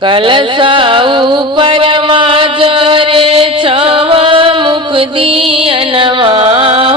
કલસાઉ પરમા જરે છવા મુખ દિયનમાં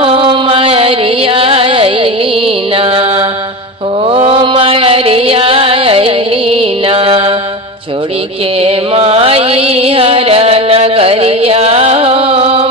હો માયરિયા લીના હો માયરિયા લીના છોડી કે માઈ હર નગરિયા હો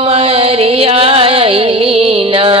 માયરિયા લીના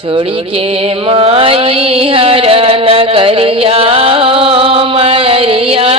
છોડી કે માઈ હર નગરિયા હો માયરિયા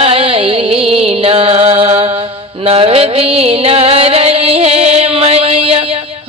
લીના नव दिन रही है मैया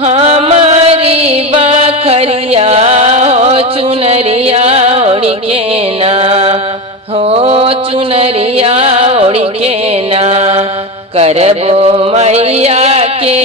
हमारी बखरिया हो चुनरिया ओढ़ के ना हो चुनरिया ओढ़ के ना करबो मैया के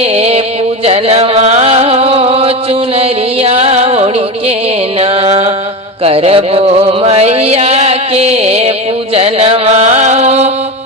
पूजनवा हो चुनरिया ओढ़ के ना करबो मैया के पूजनवा हो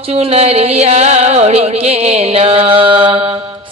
चुनरिया ओढ़ के ना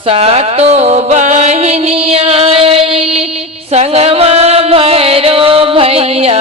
सातो बहनिया आइली संगमा भैरो भैया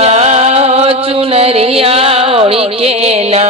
हो चुनरिया ओढ़ के ना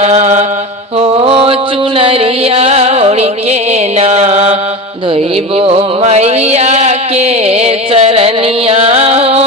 हो चुनरिया ओढ़ के ना धोइबो मैया के चरनिया हो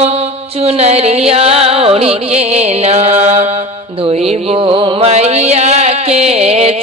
चुनरिया ओढ़ के ना धोइबो मैया के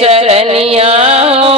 चरनिया हो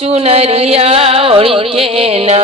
चुनरिया ओढ़ के ना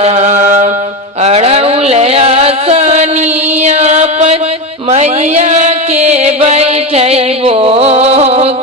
अड़उलया सनिया पर मैया के बैठबो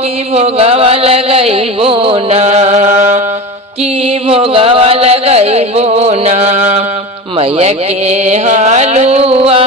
की भोगवा लगइबो ना की भोगवा लगइबो ना मैया के हलुआ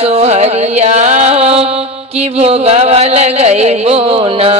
सोहरिया हो की भोगवा लगइबो ना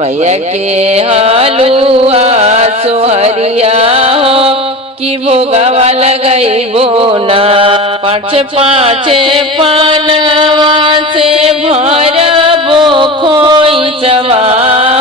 मैया के हलुआ सोहरिया हो की भोगवा लगइबो ना पाँच पाँच पानवा से भरबो खोइचवा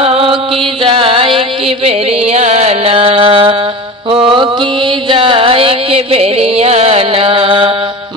हो की जाए की बेरियाना हो की जाए के बेरियाना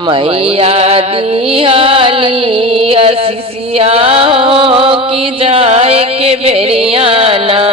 मैया दिहाली असिसिया हो की जाए के बेरियाना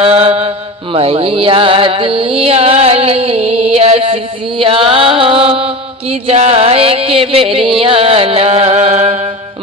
मैया दिहाली असिसिया हो की जाए के बेरियाना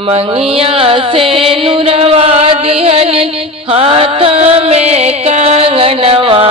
मंगिया से नुरवा दिहली हाथ में कंगनवा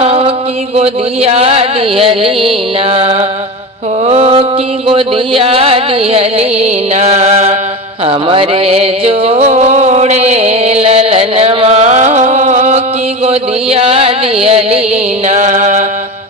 हो की गोदिया दिहलीना हो की गोदिया दिहलीना हमरे जोड़े ललनवा हो की गोदिया दिहलीना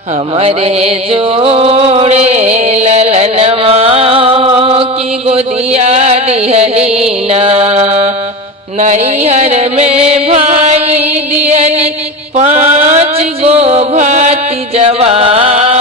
हमरे जोड़े ललनवा हो की गोदिया दिहलीना नैहर में भाई दियली 5 गो भतीजवा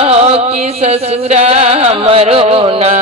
हो की ससुरा हमरो ना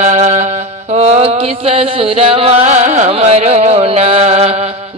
हो की ससुरवा हमरो ना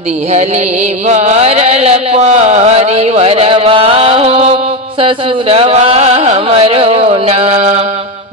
दिहली भरल परिवरवा हो ससुरवा हमरो ना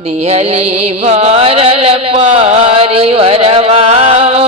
दिहली भरल परिवरवा हो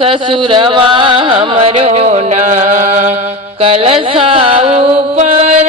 ससुरवा हमरो ना कलसाऊ पर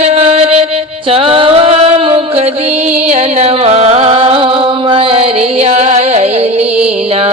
जरे छवा मुख दियनवा हो मायरिया लीना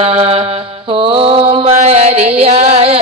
हो मायरिया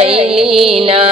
लीना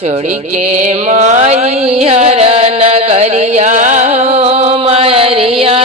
छोड़ी के माई हर नगरिया हो मायरिया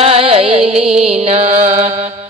लीना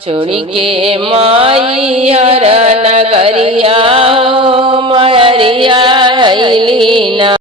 छोड़ी के माई हर नगरिया हो मायरिया लीना।